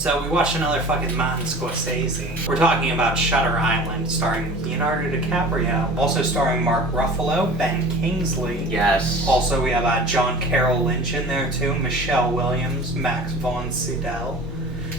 So we watched another fucking Martin Scorsese. We're talking about Shutter Island, starring Leonardo DiCaprio. Also starring Mark Ruffalo, Ben Kingsley. Yes. Also we have John Carroll Lynch in there too, Michelle Williams, Max von Sydow.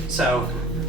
So,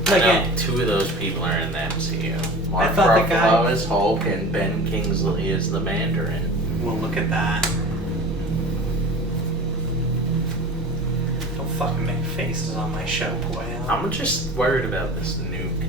again, two of those people are in the MCU. Mark thought the Ruffalo guy- is Hulk and Ben Kingsley is the Mandarin. we'll look at that. Don't fucking make faces on my show, boy. I'm just worried about this nuke.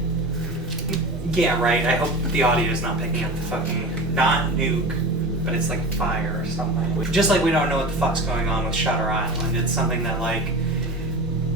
Yeah, right. I hope the audio is not picking up the fucking, not nuke, but it's like fire or something. Just like we don't know what the fuck's going on with Shutter Island. It's something that like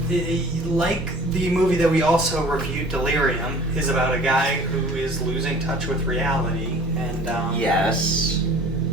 the movie that we also reviewed, Delirium, is about a guy who is losing touch with reality. And Yes.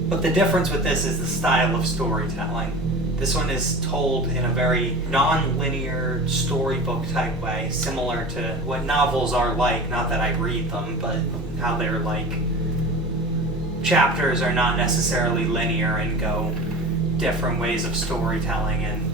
but the difference with this is the style of storytelling. This one is told in a very non-linear storybook type way, similar to what novels are like. Not that I read them, but how they're like, chapters are not necessarily linear and go different ways of storytelling. And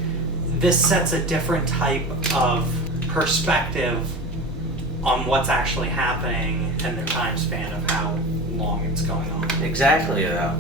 this sets a different type of perspective on what's actually happening and the time span of how long it's going on. Exactly, though.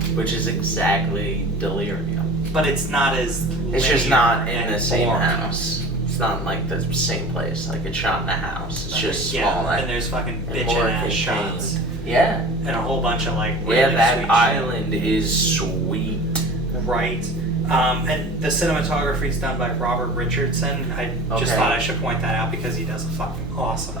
Which is exactly Delirium. But it's not as It's just linear not in and the same boring. house. It's not like the same place. Like it's shot in a house. It's just small. Yeah, and there's fucking and bitchin' more ass contained. shots. Yeah. And a whole bunch of like really Yeah, that sweet island is sweet. shit. Right. And the cinematography is done by Robert Richardson. I just Okay. thought I should point that out because he does a fucking awesome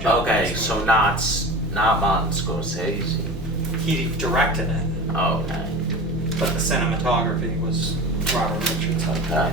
job. in Okay, this so movie. not Martin Scorsese. He directed it, Okay. but the cinematography was Robert Richardson. Okay.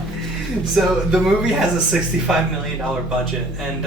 So the movie has a $65 million budget, and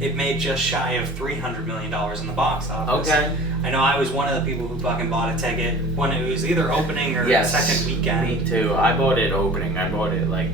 it made just shy of $300 million in the box office. Okay. I know I was one of the people who fucking bought a ticket when it was either opening or Yes. second weekend. Me too. I bought it opening. I bought it like,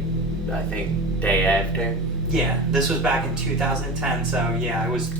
I think, day after. Yeah, this was back in 2010, so yeah, I was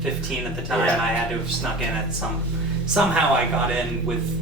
15 at the time. Yeah. I had to have snuck in at somehow I got in with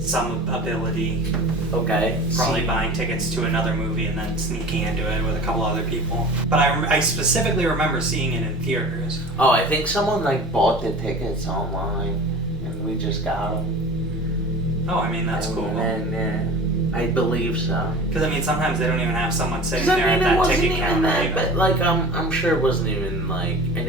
some ability, Okay. probably See, buying tickets to another movie and then sneaking into it with a couple other people. But I specifically remember seeing it in theaters. Oh, I think someone like bought the tickets online, and we just got them. Oh, I mean, that's cool. And then, I believe so. Because I mean, sometimes they don't even have someone sitting 'Cause, there I at mean, it that wasn't ticket even counter. that bad. Like, I'm sure it wasn't even like, and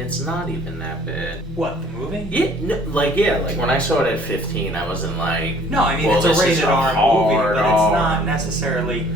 it's not even that bad. What, the movie? Yeah, no, like when I saw it at 15, I wasn't like, No, I mean, well, it's a this is rated R movie, hard but it's R. not necessarily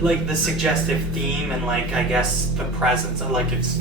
like the suggestive theme and like I guess the presence of like it's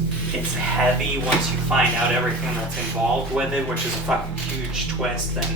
heavy once you find out everything that's involved with it, which is a fucking huge twist and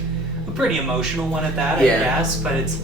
a pretty emotional one at that, I Yeah. guess. But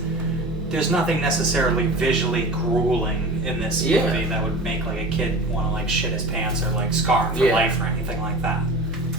there's nothing necessarily visually grueling in this movie Yeah. that would make like a kid want to like shit his pants or like scar him for Yeah. life or anything like that.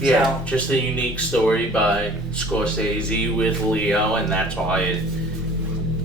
Yeah, So, just a unique story by Scorsese with Leo, and that's why it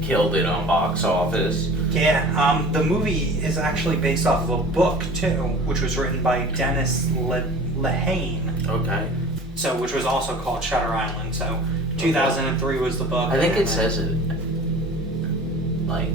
killed it on box office. yeah, the movie is actually based off of a book too, which was written by Dennis Lehane, Okay. so which was also called Shutter Island. So 2003 was the book. I think and it says it. Like,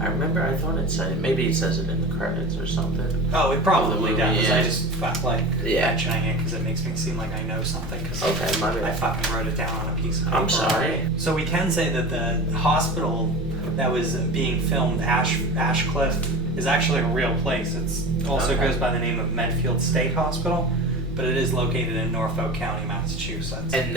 I remember I thought it said, maybe it says it in the credits or something. Oh, it probably the does. movie, yeah. I just felt like Yeah. mentioning it because it makes me seem like I know something. Cause Okay, my I bad. fucking wrote it down on a piece of paper. I'm sorry. already. So we can say that the hospital that was being filmed, Ashcliffe, is actually a real place. It's also Okay. goes by the name of Medfield State Hospital, but it is located in Norfolk County, Massachusetts. And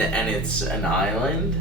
it's an island?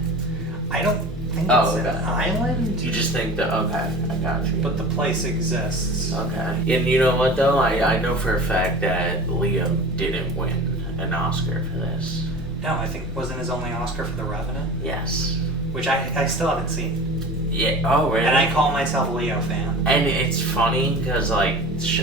I don't think Oh, it's an okay. island, You just think that, okay, I got you. but the place exists. Okay. And you know what though? I know for a fact that Leo didn't win an Oscar for this. No, I think wasn't his only Oscar for The Revenant, Yes. which I still haven't seen. Yeah. Oh, really? And I call myself a Leo fan. And it's funny because like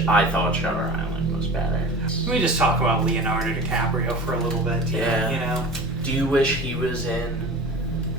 I thought Shutter Island was better. Let me just talk about Leonardo DiCaprio for a little bit. Yeah. You know. Do you wish he was in?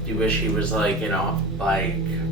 Do you wish he was like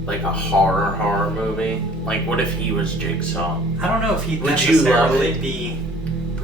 like a horror movie? Like what if he was Jigsaw? I don't know if he'd Would you love necessarily it? be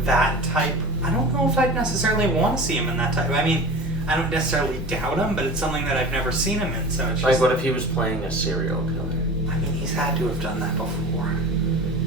that type. I don't know if I'd necessarily want to see him in that type. I mean, I don't necessarily doubt him, but it's something that I've never seen him in. So it's Like just. what if he was playing a serial killer? I mean, he's had to have done that before.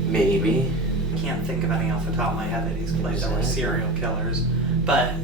Maybe. can't think of any off the top of my head that he's played that were serial killers. But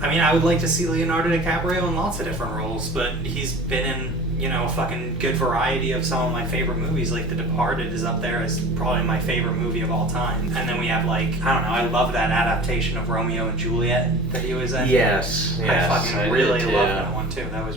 I mean, I would like to see Leonardo DiCaprio in lots of different roles, but he's been in, you know, a fucking good variety of some of my favorite movies. Like The Departed is up there as probably my favorite movie of all time. And then we have, like, I don't know, I love that adaptation of Romeo and Juliet that he was in. Yes. I fucking really love that one too. That was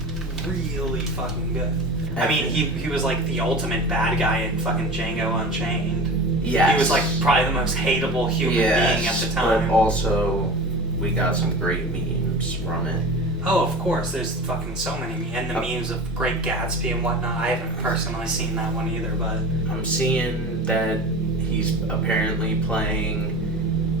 really fucking good. I mean, he was like the ultimate bad guy in fucking Django Unchained. Yes. He was like probably the most hateable human being at the time. But also, we got some great memes from it. Oh, of course. There's fucking so many. And the memes of Great Gatsby and whatnot. I haven't personally seen that one either, but... I'm seeing that he's apparently playing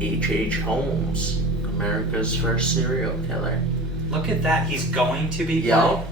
H.H. Holmes, America's first serial killer. Look at that. He's going to be Yup.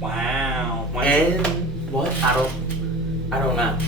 Wow. And what? I don't know.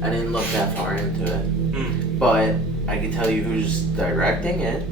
I didn't look that far into it. But I can tell you who's directing it.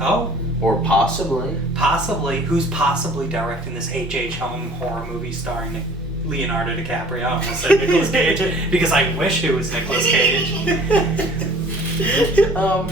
Oh? Or possibly. Possibly. Who's possibly directing this H.H. Holmes horror movie starring Leonardo DiCaprio? I almost said Nicolas Cage because I wish it was Nicolas Cage.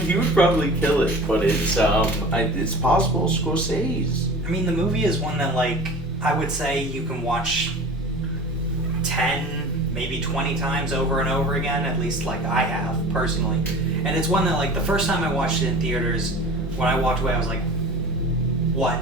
He would probably kill it, but it's possible Scorsese. I mean, the movie is one that, like, I would say you can watch 10, maybe 20 times over and over again, at least like I have, personally. And it's one that, like, the first time I watched it in theaters, when I walked away, I was like, what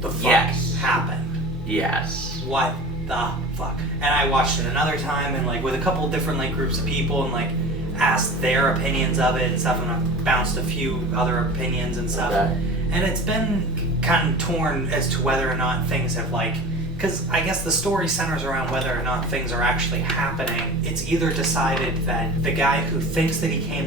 the fuck happened? Yes. What the fuck? And I watched it another time, and, like, with a couple of different, like, groups of people, and, like, asked their opinions of it and stuff, and I bounced a few other opinions and stuff. Okay. And it's been kind of torn as to whether or not things have, like, because I guess the story centers around whether or not things are actually happening. It's either decided that the guy who thinks that he came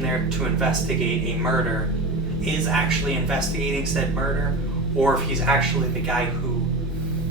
there to investigate a murder is actually investigating said murder, or if he's actually the guy who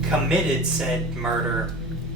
committed said murder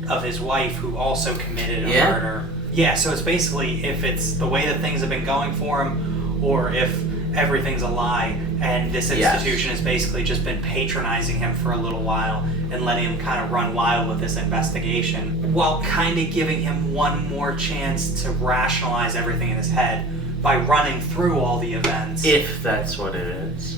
of his wife who also committed a murder. Yeah, so it's basically if it's the way that things have been going for him, or if everything's a lie and this institution has basically just been patronizing him for a little while and letting him kind of run wild with this investigation while kind of giving him one more chance to rationalize everything in his head by running through all the events. If that's what it is.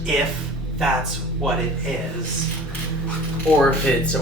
If that's what it is. Or if it's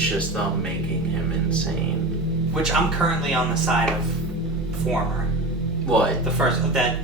just them making him insane. Which I'm currently on the side of former. What? The first, that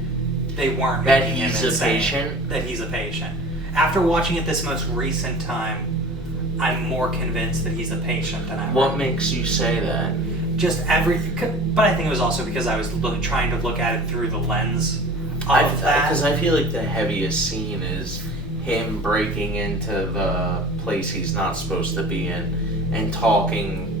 they weren't that making he's him insane. A patient? That he's a patient. After watching it this most recent time, I'm more convinced that he's a patient than ever. What makes you say that? Just but I think it was also because I was trying to look at it through the lens of that. Because I feel like the heaviest scene is him breaking into the place he's not supposed to be in and talking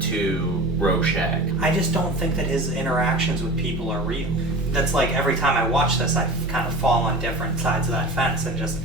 to Rorschach. I just don't think that his interactions with people are real. That's like every time I watch this, I kind of fall on different sides of that fence, and just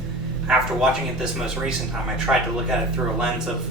after watching it this most recent time, I tried to look at it through a lens of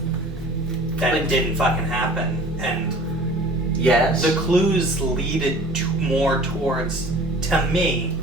that it didn't fucking happen, and the clues lead more towards, to me,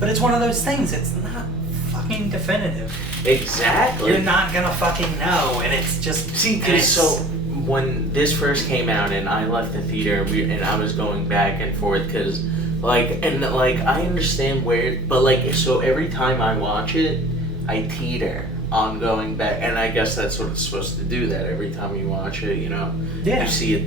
but it's one of those things, it's not fucking definitive. Exactly. You're not gonna fucking know, and it's just... See, because so when this first came out and I left the theater and I was going back and forth because I understand where, but like, so every time I watch it, I teeter on going back, and I guess that's what it's supposed to do, that every time you watch it, you know, you see it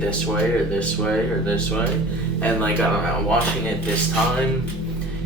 this way or this way or this way, and like, I don't know, watching it this time,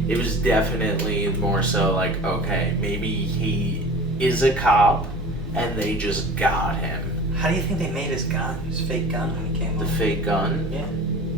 it was definitely more so like, okay, maybe he is a cop and they just got him. How do you think they made his gun? His fake gun when he came The home? fake gun? Yeah.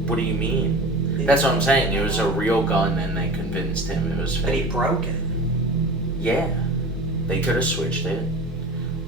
What do you mean? That's what I'm saying. It was a real gun and they convinced him it was fake. But he broke it. Yeah. They could have switched it.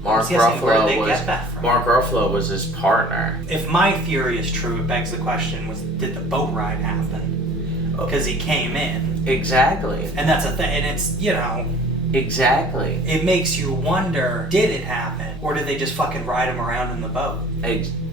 Mark Ruffalo was his partner. If my theory is true, it begs the question, did the boat ride happen? Because he came in. Exactly. And that's a thing, and it's, you know... Exactly. It makes you wonder, did it happen? Or did they just fucking ride him around in the boat?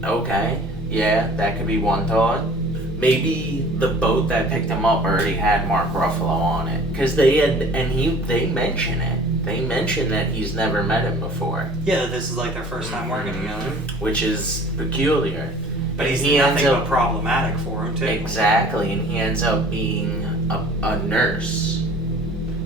Okay. Yeah, that could be one thought. Maybe the boat that picked him up already had Mark Ruffalo on it. Because they mention it. They mention that he's never met him before. Yeah, this is like their first time working together. Which is peculiar. But he nothing but problematic for him, too. Exactly, and he ends up being a nurse.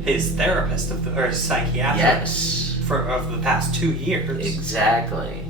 His therapist or psychiatrist. Yes. Of the past 2 years. Exactly.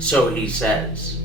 So he says,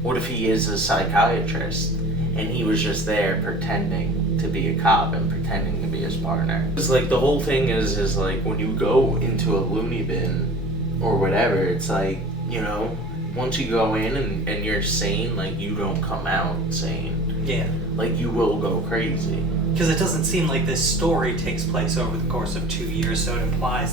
what if he is a psychiatrist and he was just there pretending to be a cop and pretending to be his partner? It's like the whole thing is like when you go into a loony bin or whatever, it's like, you know, once you go in and you're sane, like you don't come out sane. Yeah. Like you will go crazy. Because it doesn't seem like this story takes place over the course of 2 years, so it implies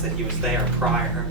that he was there prior.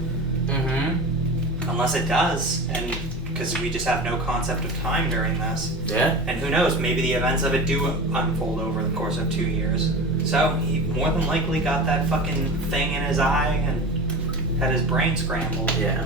Mm-hmm. Unless it does, and because we just have no concept of time during this. Yeah. And who knows, maybe the events of it do unfold over the course of 2 years. So he more than likely got that fucking thing in his eye and had his brain scrambled. Yeah.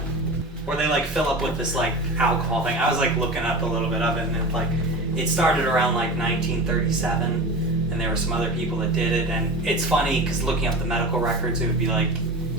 Or they like fill up with this like alcohol thing. I was like looking up a little bit of it, and it started around like 1937. And there were some other people that did it, and it's funny because looking up the medical records, it would be like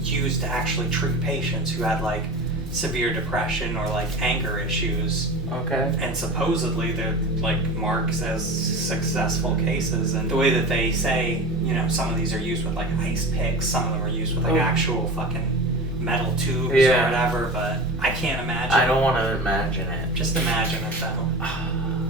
used to actually treat patients who had like severe depression or like anger issues. Okay. And supposedly they're like marked as successful cases. And the way that they say, you know, some of these are used with like ice picks, some of them are used with like actual fucking metal tubes or whatever. But I can't imagine. I don't want to imagine it. Just imagine it though.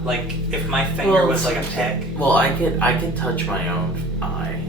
Like if my finger was like a pick. Well, I can touch my own eye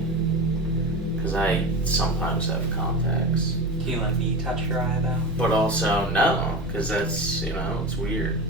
because I sometimes have contacts. Can you let me touch your eye though? But also no, because that's, you know, it's weird.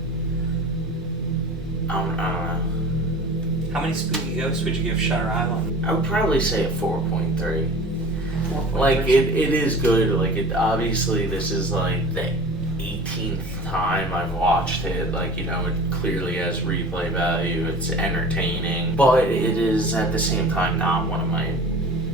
I don't know. How many spooky ghosts would you give Shutter Island? I would probably say a 4.3. 4.3. Like it is good. Like it obviously this is like the 18th time I've watched it. Like, you know, it clearly has replay value. It's entertaining, but it is at the same time not one of my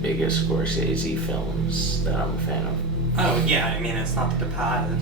biggest Scorsese films that I'm a fan of. Oh yeah, I mean it's not The Departed.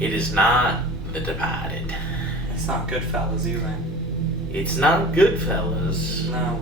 It is not The Departed. It's not Goodfellas either. It's not Goodfellas. No.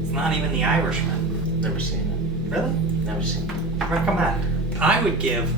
It's not even The Irishman. Never seen it. Really? Never seen it. Recommend. I would give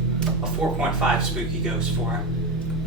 a 4.5 spooky ghost for it.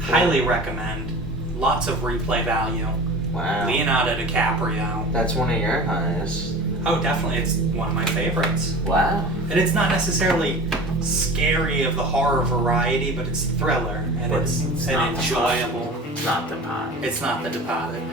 Highly recommend. Lots of replay value. Wow. Leonardo DiCaprio. That's one of your highest. Oh, definitely. It's one of my favorites. Wow. And it's not necessarily scary of the horror variety, but it's thriller. And But it's it's an not enjoyable. It's not Departed. It's not The Departed.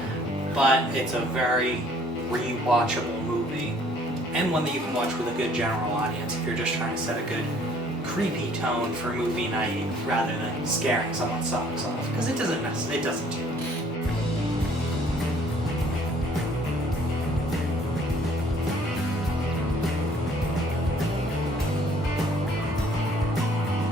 But it's a very rewatchable movie. And one that you can watch with a good general audience if you're just trying to set a good creepy tone for movie night rather than scaring someone's socks off. Because it doesn't do